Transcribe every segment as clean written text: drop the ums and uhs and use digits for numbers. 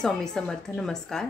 स्वामी समर्थ. नमस्कार.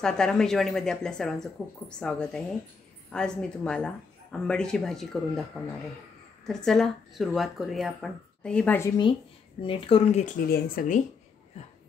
सातारा मेजवानीमध्ये आपल्या सर्वांचं खूप खूप स्वागत आहे. आज मी तुम्हाला आंबाडीची भाजी करून दाखवणार आहे. तर चला सुरुवात करूया आपण. तर ही भाजी मी नीट करून घेतलेली आहे. सगळी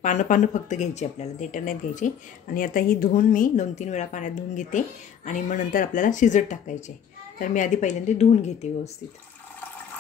पानं फक्त घ्यायची, आपल्याला देठ नाहीत घ्यायची. आणि आता ही धुवून मी 2-3 वेळा पाण्यात धुवून घेते आणि मग नंतर आपल्याला शिजत टाकायचे. तर मी आधी पहिल्यांदा धुवून घेते व्यवस्थित.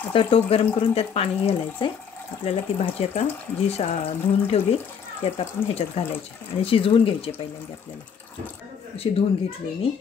आता टोप गरम करून त्यात पाणी घालायचं आहे. आपल्याला ती भाजी आता जी धुवून ठेवली ती आता आपण ह्याच्यात घालायची आणि शिजवून घ्यायचे. पहिल्यांदा आपल्याला अशी धुवून घेतली मी,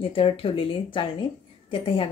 नितळत ठेवलेली चाळणी. ते आता ह्या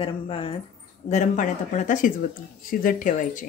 गरम पाण्यात आपण आता शिजत ठेवायचे.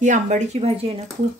ही आंबाडीची भाजी आहे ना, खूप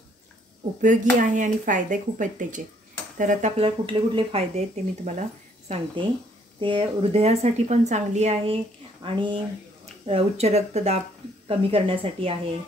उपयोगी आहे आणि फायदे खूप आहेत त्याचे. तर आता आपल्याला कुठले कुठले फायदे आहेत ते मी तुम्हाला सांगते. ते हृदयासाठी पण चांगली आहे आणि उच्च रक्तदाब कमी करण्यासाठी आहे,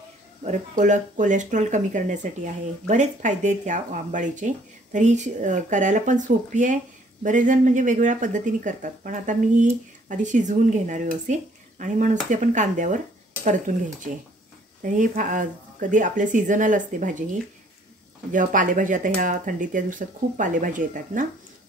कोलेस्ट्रॉल कमी करण्यासाठी आहे. बरेच फायदे आहेत ह्या आंबाडीचे. तरी करायला पण सोपी आहे. बरेच जण म्हणजे वेगवेगळ्या पद्धतीने करतात, पण आता मी ही आधी शिजवून घेणार व्यवस्थित आणि म्हणून ती आपण कांद्यावर परतून घ्यायची. तर ही कधी आपल्या सीझनल असते भाजी ही. जेव्हा पालेभाजी, आता ह्या थंडीच्या दिवसात खूप पालेभाजी येतात ना,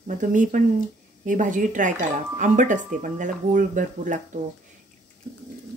मग तुम्ही पण ही भाजी ट्राय करा. आंबट असते पण त्याला गोळ भरपूर लागतो.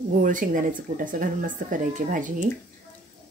गोळ शेंगदाण्याचं कूट असं घालून मस्त करायची भाजी ही.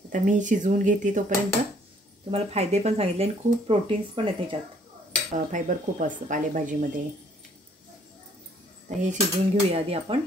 आता मी शिजवून घेते तोपर्यंत तुम्हाला फायदे पण सांगितले. आणि खूप प्रोटीन्स पण आहेत त्याच्यात, फायबर खूप असतं पालेभाजीमध्ये. तर हे शिजवून घेऊया आधी आपण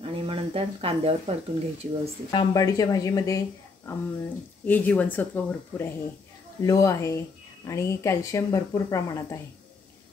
आणि मग नंतर कांद्यावर परतून घ्यायची व्यवस्थित. आंबाडीच्या भाजीमध्ये ए जीवनसत्व भरपूर आहे, लो आहे आणि कॅल्शियम भरपूर प्रमाणात आहे.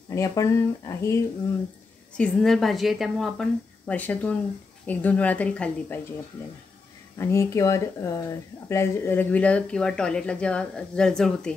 आणि आपण ही सीझनल भाजी आहे, त्यामुळं आपण वर्षातून 1-2 वेळा तरी खाल्ली पाहिजे आपल्याला. आणि किंवा आपल्या रगवीला किंवा टॉयलेटला जेव्हा जळजळ होते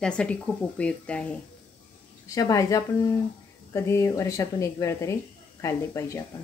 त्यासाठी खूप उपयुक्त आहे. अशा भाज्या आपण कधी वर्षातून 1 वेळा तरी खाल्ली पाहिजे आपण.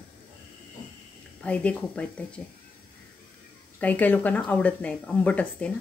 फायदे खूप आहेत त्याचे. काही लोकांना आवडत नाही, आंबट असते ना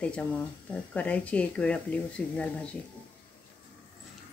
त्याच्यामुळं. तर करायची 1 वेळ आपली सीझनल भाजी.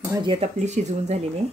भाजी आता आपली शिजवून झालेली आहे.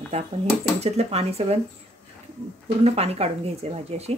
आता आपण हे ह्याच्यातलं पाणी सगळं पूर्ण पाणी काढून घ्यायचं. भाजी अशी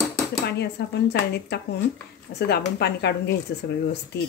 असं पाणी असं आपण चाळणीत टाकून असं दाबून पाणी काढून घ्यायचं सगळं व्यवस्थित,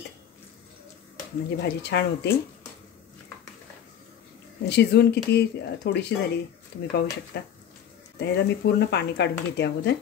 म्हणजे भाजी छान होते. शिजवून किती थोडीशी झाली तुम्ही पाहू शकता. तर ह्याला मी पूर्ण पाणी काढून घेते अगोदर.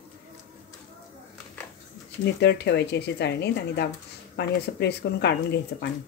नितळत ठेवायची अशी चाळणीत आणि पाणी असं प्रेस करून काढून घ्यायचं पाणी.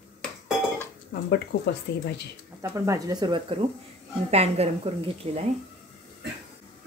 आंबट खूप असते ही भाजी. आता आपण भाजीला सुरुवात करू. मी पॅन गरम करून घेतलेला आहे.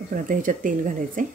आपण आता ह्याच्यात तेल घालायचं आहे.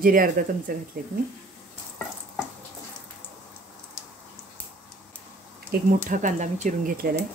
जिरे अर्धा चमचा घातलेत मी. 1 मोठा कांदा मी चिरून घेतलेला आहे.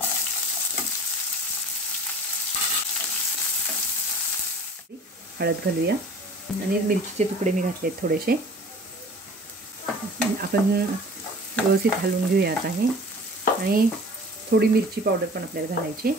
हळद घालूया आणि मिरचीचे तुकडे मी घातलेत थोडेसे. आपण व्यवस्थित हलवून घेऊया आता हे. आणि थोडी मिरची पावडर पण आपल्याला घालायची.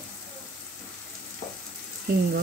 हिंग,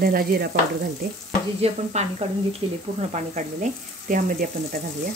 धना जिरा पावडर घालते. भाजी जी आपण पाणी काढून घेतलेले, पूर्ण पाणी काढलेले, त्यामध्ये आपण आता घालूया.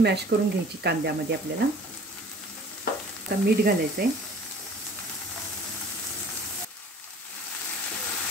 मॅश करून घ्यायची कांद्यामध्ये आपल्याला. आता मीठ घालायचं आहे.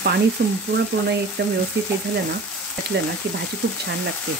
पाणी पूर्ण एकदम व्यवस्थित हे झालं ना की भाजी खूप छान लागते.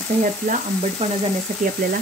आता ह्यातला आंबटपणा जाण्यासाठी आपल्याला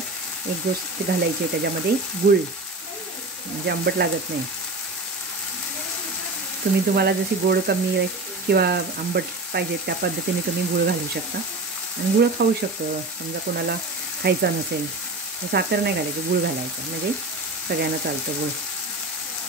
एक गोष्ट घालायची आहे त्याच्यामध्ये, गूळ, म्हणजे आंबट लागत नाही. तुम्हाला जशी गोड कमी किंवा आंबट पाहिजे त्या पद्धतीने तुम्ही गूळ घालू शकता. आणि गूळ खाऊ शकतो. समजा कोणाला खायचा नसेल तर साखर नाही घालायची, गूळ घालायचं, म्हणजे सगळ्यांना चालतं गूळ.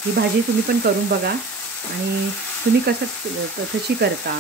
ही भाजी तुम्ही पण करून बघा. आणि तुम्ही कशी करता,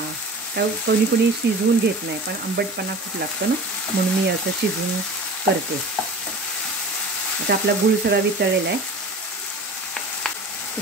कोणी शिजवून घेत नाही, पण आंबटपणा खूप लागतं ना, म्हणून मी असं शिजवून करते. आता आपला गूळ सगळा वितळलेला आहे.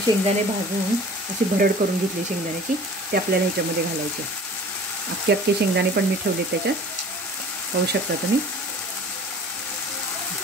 शेंगदाणे भाजून अशी भरड करून घेतली शेंगदाण्याची, ते आपल्याला ह्याच्यामध्ये घालायचे. अख्खे शेंगदाणे पण मी ठेवले त्याच्यात, पाहू शकता तुम्ही.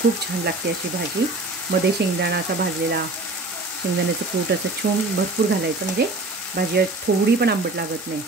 खूप छान लागते अशी भाजी. मध्ये शेंगदाणा असा भाजलेला, शेंगदाण्याचं कूट असं छान भरपूर घालायचं, म्हणजे भाजी थोडी पण आंबट लागत नाही.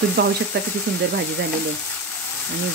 तुम्ही पाहू शकता किती सुंदर भाजी झालेली आहे. आणि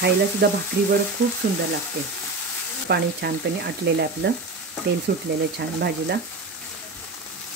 खायलासुद्धा भाकरीवर खूप सुंदर लागते. पाणी छानपणे आटलेलं आहे, आपलं तेल सुटलेलं छान भाजीला.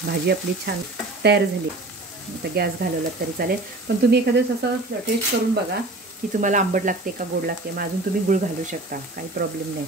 भाजी आपली छान तयार झाली. आता गॅस घालवला तरी चालेल, पण तुम्ही एखादं असं टेस्ट करून बघा की तुम्हाला आंबट लागते का गोड लागते. मग अजून तुम्ही गूळ घालू शकता, काही प्रॉब्लेम नाही.